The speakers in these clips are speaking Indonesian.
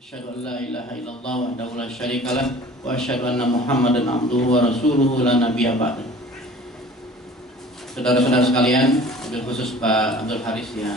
Asyhadu an la ilaha illallah wahdahu la syarikalah wa asyhadu anna Muhammadan abduhu wa rasuluhu la nabiyya ba'da. Saudara-saudara sekalian, wabil khusus Pak Abdul Haris yang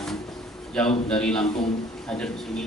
jauh dari Lampung hadir di sini,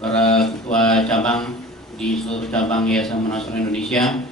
para ketua cabang di seluruh cabang Yayasan Munasir Indonesia,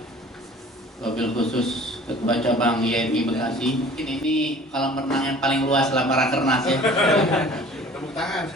wabil khusus ketua cabang YMI Bekasi. Mungkin ini kolam renang yang paling luas lah para kernas ya. Tepuk tangan.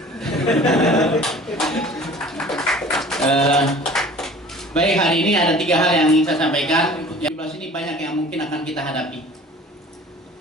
Baik, hari ini ada 3 hal yang ingin saya sampaikan. Yang di sini banyak yang mungkin akan kita hadapi.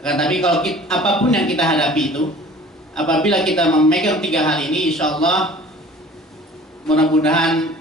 Tapi kalau apapun yang kita hadapi itu, apabila kita memegang 3 hal ini, insya Allah mudah-mudahan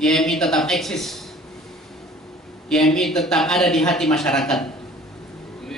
YMI tetap eksis. YMI tetap ada di hati masyarakat.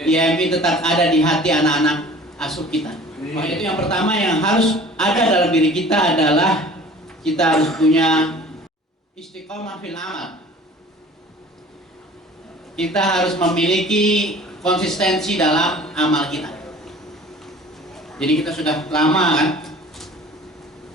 YMI tetap ada di hati anak-anak asuh kita. Maka itu yang pertama yang harus ada dalam diri kita adalah kita harus punya istiqomah fil amal. Kita harus memiliki konsistensi dalam amal kita. Jadi kita sudah lama kan,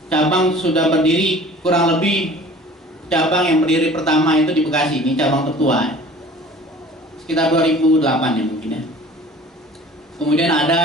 cabang sudah berdiri kurang lebih, cabang yang berdiri pertama itu di Bekasi, ini cabang tertua ya. Sekitar 2008 ya mungkin ya. Kemudian ada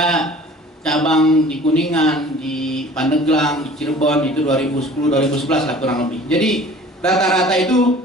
cabang di Kuningan, di Pandeglang, di Cirebon itu 2010-2011 lah kurang lebih. Jadi rata-rata itu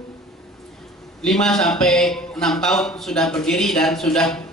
5-6 tahun sudah berdiri dan sudah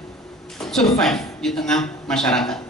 survive di tengah masyarakat.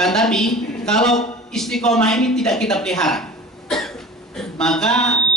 Kan tapi kalau istiqomah ini tidak kita pelihara, maka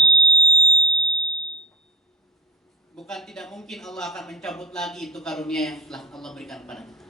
bukan tidak mungkin Allah akan mencabut lagi itu karunia yang telah Allah berikan kepada kita.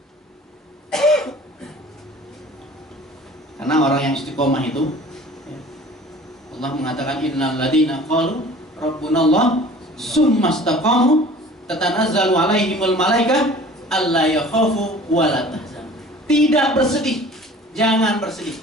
Karena orang yang istiqomah itu, Allah mengatakan innal ladzina qalu rabbunallah summa istaqamu tatanazzalu alaihimul malaikah alla yakhafu wa la tahzanu. Tidak bersedih, jangan bersedih.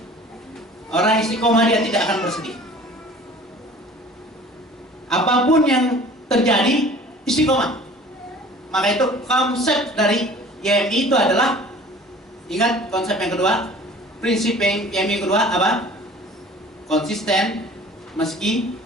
Orang istiqomah dia tidak akan bersedih. Apapun yang terjadi, istiqomah. Maka itu konsep dari YMI itu adalah, ingat konsep yang kedua, prinsip YMI yang kedua apa? Konsisten meski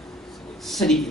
sedikit.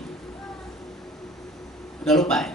Udah lupa ya?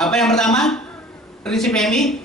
Apa yang pertama? Prinsip YMI?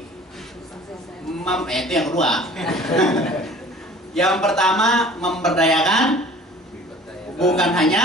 Itu yang kedua. Yang pertama memberdayakan, bukan hanya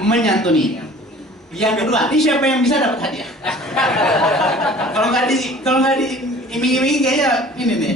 menyantuni. Yang kedua, ini siapa yang bisa dapat hadiah? Kalau nggak diiming-imingi kayaknya ini nih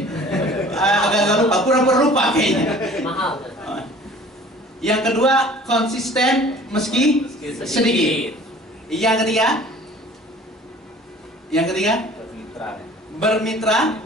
agak lupa, pura-pura lupa kayaknya. Mahal. Yang kedua, konsisten meski sedikit. Yang ketiga, bermitra.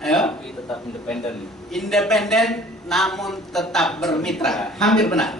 Ayo. Tapi tetap independen. Independen namun tetap bermitra. Hampir benar.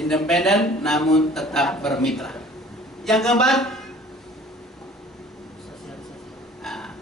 Independen namun tetap bermitra. Yang keempat,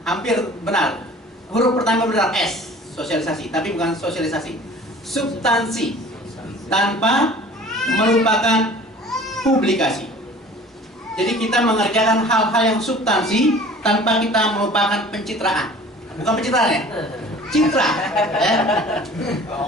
hampir benar. Huruf pertama benar, S, sosialisasi, tapi bukan sosialisasi, substansi, tanpa melupakan publikasi. Jadi kita mengerjakan hal-hal yang substansi tanpa kita melupakan pencitraan. Bukan pencitraan ya? Citra.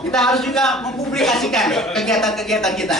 Kita harus juga mempublikasikan kegiatan-kegiatan kita.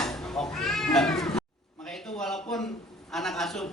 Maka itu walaupun anak asuh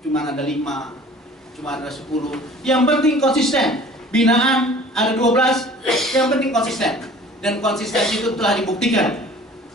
cuma ada 5, cuma ada 10, yang penting konsisten. Binaan ada 12, yang penting konsisten. Dan konsistensi itu telah dibuktikan.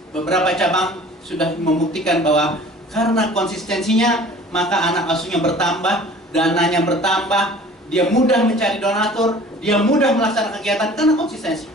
Beberapa cabang sudah membuktikan bahwa karena konsistensinya maka anak asuhnya bertambah, dananya bertambah, dia mudah mencari donatur, dia mudah melaksanakan kegiatan karena konsistensi.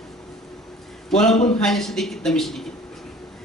Walaupun hanya sedikit demi sedikit.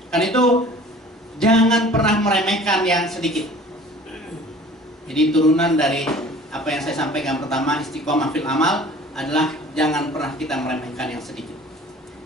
Karena itu jangan pernah meremehkan yang sedikit. Jadi turunan dari apa yang saya sampaikan pertama, istiqomah fil amal adalah jangan pernah kita meremehkan yang sedikit.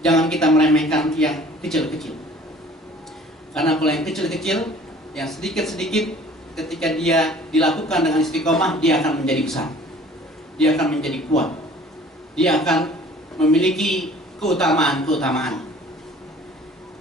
Jangan kita meremehkan yang kecil-kecil. Karena kalau yang kecil-kecil, yang sedikit-sedikit, ketika dia dilakukan dengan istiqomah, dia akan menjadi besar. Dia akan menjadi kuat. Dia akan memiliki keutamaan-keutamaan.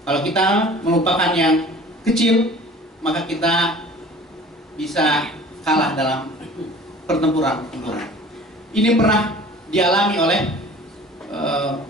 Kalau kita melupakan yang kecil, maka kita bisa kalah dalam pertempuran. Ini pernah dialami oleh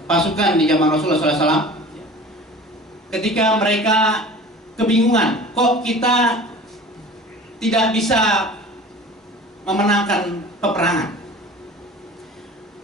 pasukan di zaman Rasulullah SAW ketika mereka kebingungan, kok kita tidak bisa memenangkan peperangan.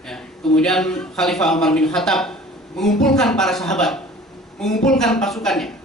Ya, kemudian Khalifah Umar bin Khattab mengumpulkan para sahabat, mengumpulkan pasukannya.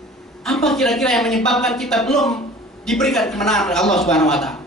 Apa kira-kira yang menyebabkan kita belum diberikan kemenangan oleh Allah Subhanahu wa Ta'ala?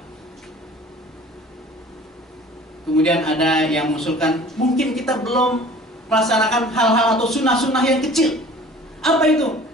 Kemudian ada yang mengusulkan, mungkin kita belum melaksanakan hal-hal atau sunnah-sunnah yang kecil. Apa itu?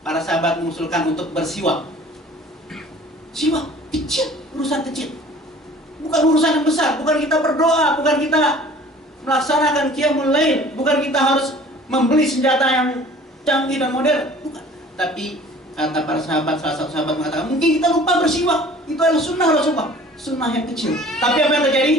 Para sahabat mengusulkan untuk bersiwak. Siwak kecil, urusan kecil, bukan urusan yang besar. Bukan kita berdoa, bukan kita melaksanakan qiyamul lail, bukan kita harus membeli senjata yang canggih dan modern, bukan. Tapi kata para sahabat, salah satu sahabat mengatakan, mungkin kita lupa bersiwak. Itu adalah sunnah Rasulullah, sunnah yang kecil. Tapi apa yang terjadi?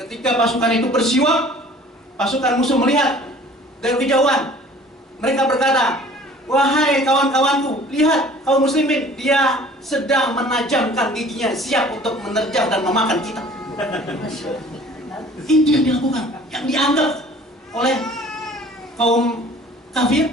Ketika pasukan itu bersiwak, pasukan musuh melihat dari kejauhan. Mereka berkata, wahai kawan-kawanku, lihat kaum muslimin, dia sedang menajamkan giginya, siap untuk menerjang dan memakan kita. Itu yang dilakukan, yang dianggap oleh kaum kafir,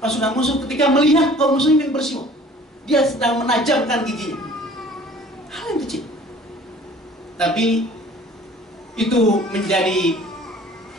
pasukan musuh ketika melihat kaum muslimin bersiwak. Dia sedang menajamkan giginya. Hal yang kecil, tapi itu menjadi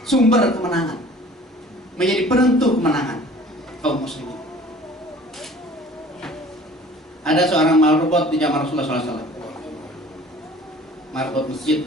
sumber kemenangan, menjadi penentu kemenangan kaum muslimin. Ada seorang marbot di zaman Rasulullah SAW, marbot masjid.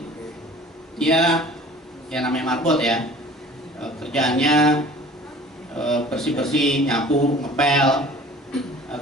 Dia, ya namanya marbot ya, kerjaannya bersih-bersih, nyapu, ngepel.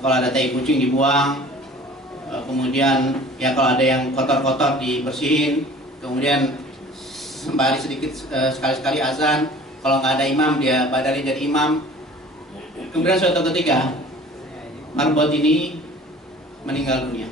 Kalau ada tai kucing dibuang. Kemudian ya kalau ada yang kotor-kotor dibersihin. Kemudian sembari sedikit sekali-sekali azan. Kalau nggak ada imam, dia badari jadi imam. Kemudian suatu ketika marbot ini meninggal dunia.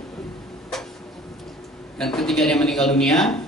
Dan ketika dia meninggal dunia,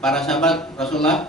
para sahabat Rasulullah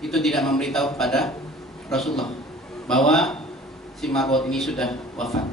itu tidak memberitahu kepada Rasulullah bahwa si marbot ini sudah wafat.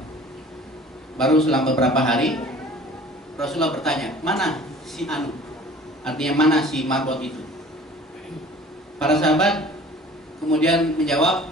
Baru selang beberapa hari Rasulullah bertanya, mana si Anu? Artinya mana si marbot itu? Para sahabat kemudian menjawab,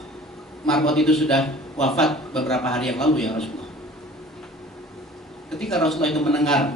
marbot itu sudah wafat beberapa hari yang lalu ya Rasulullah. Ketika Rasulullah itu mendengar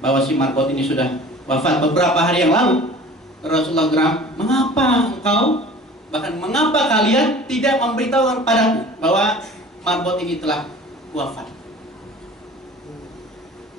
bahwa si marbot ini sudah wafat beberapa hari yang lalu, Rasulullah geram, mengapa engkau, bahkan mengapa kalian tidak memberitahu kepadaku bahwa marbot ini telah wafat?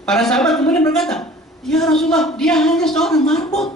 Para sahabat kemudian berkata, ya Rasulullah, dia hanya seorang marbot.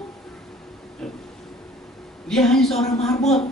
Dia hanya seorang marbot.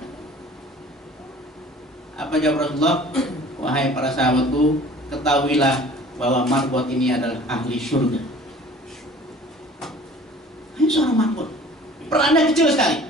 Apa jawab Rasulullah? Wahai para sahabatku, ketahuilah bahwa marbot ini adalah ahli surga. Hanya seorang marbot. Perannya kecil sekali.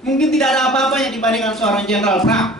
Mungkin tidak ada apa-apanya dibandingkan seorang jenderal perang.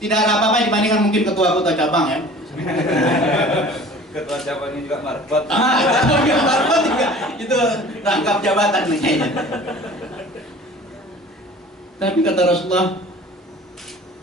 Tidak ada apa-apa dibandingkan mungkin ketua-ketua cabang ya. Ketua cabangnya juga marbot. Ketua juga marbot juga. Itu rangkap jabatan kayaknya. Tapi kata Rasulullah,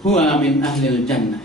huwa min ahlil jannah.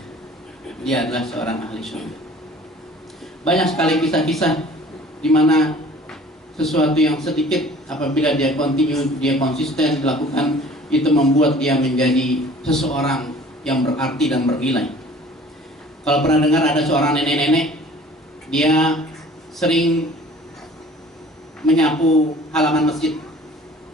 Dia adalah seorang ahli surga. Banyak sekali kisah-kisah di mana sesuatu yang sedikit apabila dia continue, dia konsisten dilakukan, itu membuat dia menjadi seseorang yang berarti dan bernilai. Kalau pernah dengar ada seorang nenek-nenek, dia sering menyapu halaman masjid.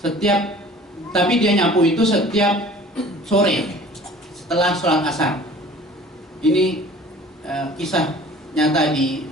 Tapi dia nyapu itu setiap sore setelah sholat asar. Ini kisah nyata di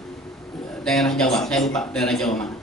daerah Jawa, saya lupa daerah Jawa mana.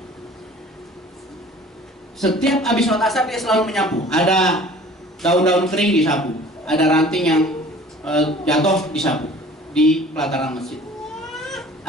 Setiap habis sholat asar dia selalu menyapu. Ada daun-daun kering disapu, ada ranting yang jatuh disapu di pelataran masjid.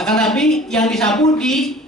Akan tapi yang disapu di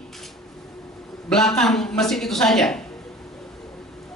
belakang masjid itu saja,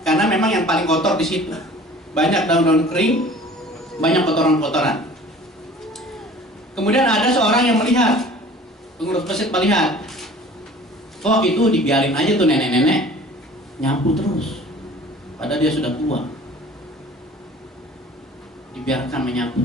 karena memang yang paling kotor di situ. Banyak daun-daun kering, banyak kotoran-kotoran. Kemudian ada seorang yang melihat, pengurus masjid melihat, kok itu dibiarin aja tuh nenek-nenek nyapu terus, padahal dia sudah tua, dibiarkan menyapu.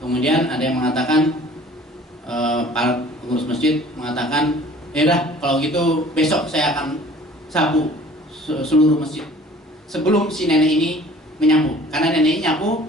Kemudian ada yang mengatakan, para pengurus masjid mengatakan, dah kalau gitu besok saya akan sapu seluruh masjid sebelum si nenek ini menyapu, karena nenek ini nyapu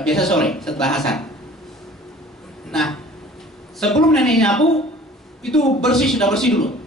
biasa sore setelah asar. Nah, sebelum nenek nyapu itu sudah bersih dulu.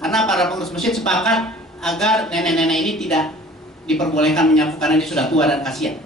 Karena para pengurus masjid sepakat agar nenek-nenek ini tidak diperbolehkan menyapu karena dia sudah tua dan kasihan.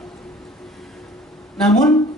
Namun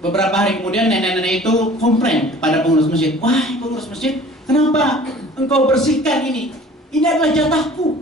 beberapa hari kemudian nenek-nenek itu komplain kepada pengurus masjid. Wah, pengurus masjid, kenapa engkau bersihkan ini? Ini adalah jatahku.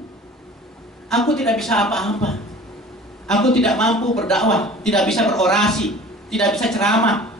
Aku tidak bisa apa-apa. Aku tidak mampu berdakwah, tidak bisa berorasi, tidak bisa ceramah.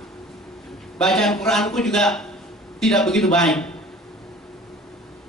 Bacaan Quranku juga tidak begitu baik.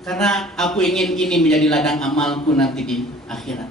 Karena aku ingin ini menjadi ladang amalku nanti di akhirat.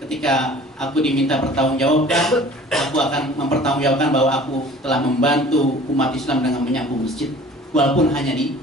Ketika aku diminta bertanggungjawabkan, aku akan mempertanggungjawabkan bahwa aku telah membantu umat Islam dengan menyapu masjid, walaupun hanya di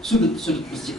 sudut-sudut masjid.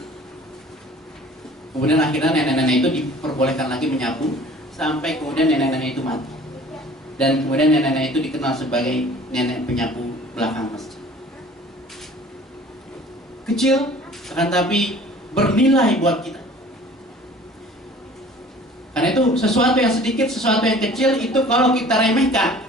Kemudian akhirnya nenek-nenek itu diperbolehkan lagi menyapu sampai kemudian nenek-nenek itu mati. Dan kemudian nenek-nenek itu dikenal sebagai nenek penyapu belakang masjid. Kecil, akan tapi bernilai buat kita. Karena itu sesuatu yang sedikit, sesuatu yang kecil itu kalau kita remehkan,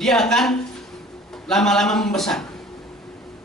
dia akan lama-lama membesar.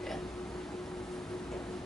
Ya.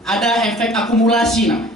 Ada efek akumulasi namanya.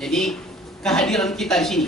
Jadi kehadiran kita di sini,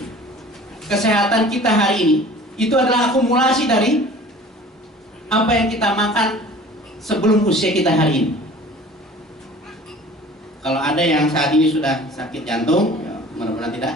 kesehatan kita hari ini, itu adalah akumulasi dari apa yang kita makan sebelum usia kita hari ini. Kalau ada yang saat ini sudah sakit jantung, ya, mudah-mudahan tidak,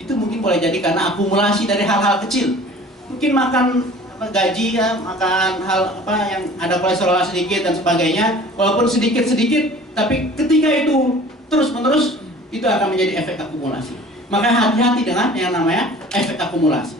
itu mungkin boleh jadi karena akumulasi dari hal-hal kecil. Mungkin makan gaji, ya, makan hal apa yang ada kolesterol sedikit dan sebagainya, walaupun sedikit-sedikit, tapi ketika itu terus-menerus, itu akan menjadi efek akumulasi. Maka hati-hati dengan yang namanya efek akumulasi.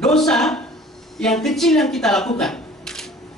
Dosa yang kecil yang kita lakukan,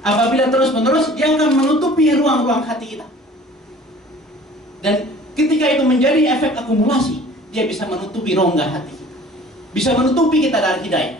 apabila terus-menerus, dia akan menutupi ruang-ruang hati kita. Dan ketika itu menjadi efek akumulasi, dia bisa menutupi rongga hati kita, bisa menutupi kita dari hidayah.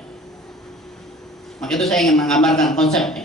Maka itu saya ingin menggambarkan konsepnya.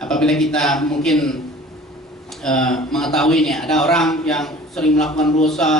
Apabila kita mungkin mengetahui nih, ada orang yang sering melakukan dosa,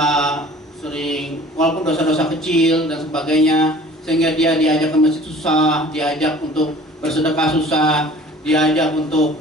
walaupun dosa-dosa kecil dan sebagainya, sehingga dia diajak ke masjid susah, diajak untuk bersedekah susah, diajak untuk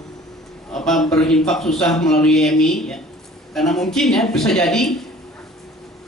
berinfak susah melalui YMI, ya. Karena mungkin ya bisa jadi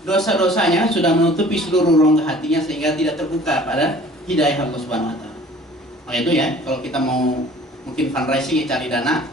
dosa-dosanya sudah menutupi seluruh rongga hatinya sehingga tidak terbuka pada hidayah Allah Subhanahu wa taala. Maka itu ya, kalau kita mau mungkin fundraising, ya, cari dana.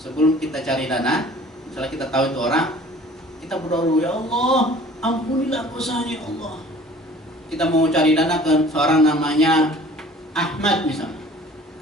Sebelum kita cari dana, misalnya kita tahu itu orang, kita berdoa dulu, ya Allah, ampunilah dosanya ya Allah. Kita mau cari dana ke seorang namanya Ahmad misalnya,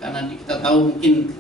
karena kita tahu mungkin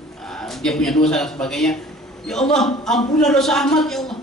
dia punya dosa dan sebagainya. Ya Allah, ampunilah dosa Ahmad ya Allah,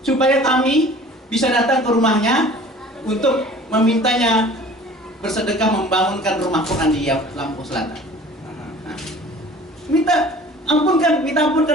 supaya kami bisa datang ke rumahnya untuk memintanya bersedekah membangunkan rumah Quran di Lampung Selatan. Nah, minta ampunkan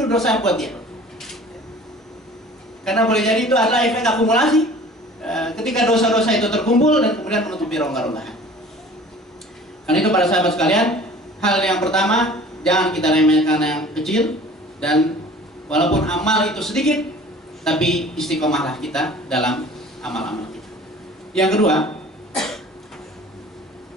dulu dosa buat dia. Karena boleh jadi itu adalah efek akumulasi. Ketika dosa-dosa itu terkumpul dan kemudian menutupi rongga-rongga. Karena itu para sahabat sekalian, hal yang pertama, jangan kita remehkan yang kecil, dan walaupun amal itu sedikit, tapi istiqomahlah kita dalam amal-amal kita. Yang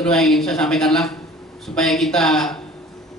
kedua yang ingin saya sampaikanlah, supaya kita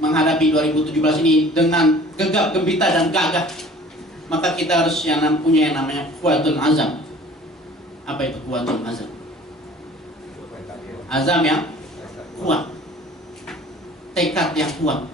menghadapi 2017 ini dengan gegap gempita dan gagah, maka kita harus punya yang namanya kuwatul azam. Apa itu kuwatul azam? Azam yang kuat, tekad yang kuat.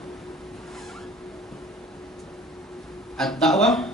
Ad-da'wah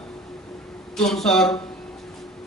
tunsor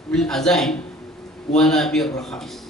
bil azaim wala bir rakhais.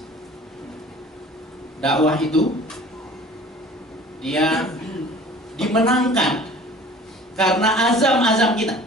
Dakwah itu dia dimenangkan karena azam-azam kita,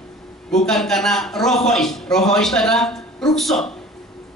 bukan karena rohois. Rohois itu adalah ruksot,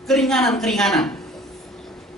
keringanan-keringanan.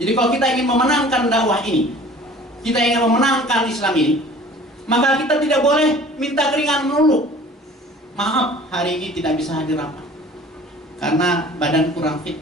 Jadi kalau kita ingin memenangkan dakwah ini, kita ingin memenangkan Islam ini, maka kita tidak boleh minta keringanan dulu. Maaf, hari ini tidak bisa hadir rapat karena badan kurang fit.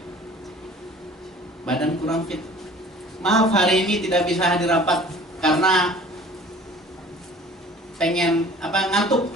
Maaf, hari ini tidak bisa hadir rapat karena pengen ngantuk.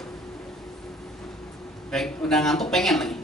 Udah ngantuk pengen lagi.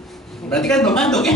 Berarti kan belum ngantuk ya.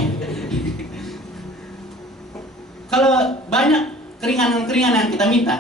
Kalau banyak keringanan-keringanan yang kita minta,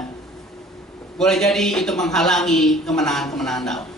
boleh jadi itu menghalangi kemenangan-kemenangan dakwah.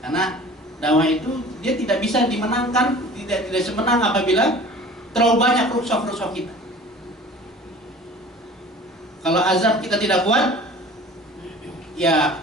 Karena dakwah itu dia tidak bisa dimenangkan, tidak semenang apabila terlalu banyak rusuh-rusuh kita. Kalau azab kita tidak kuat, ya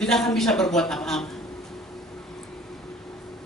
tidak akan bisa berbuat apa-apa.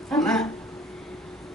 Karena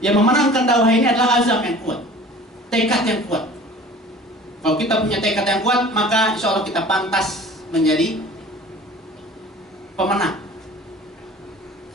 yang memenangkan dakwah ini adalah azam yang kuat, tekad yang kuat. Kalau kita punya tekad yang kuat, maka insya Allah kita pantas menjadi pemenang.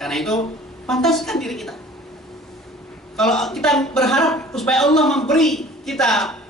Karena itu, pantaskan diri kita. Kalau kita berharap supaya Allah memberi kita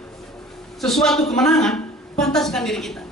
sesuatu kemenangan, pantaskan diri kita.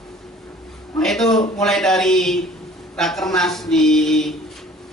Maka itu mulai dari Rakernas di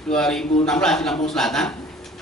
2016 di Lampung Selatan,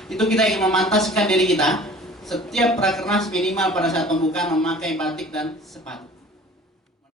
itu kita ingin memantaskan diri kita. Setiap Rakernas minimal pada saat pembukaan memakai batik dan sepatu.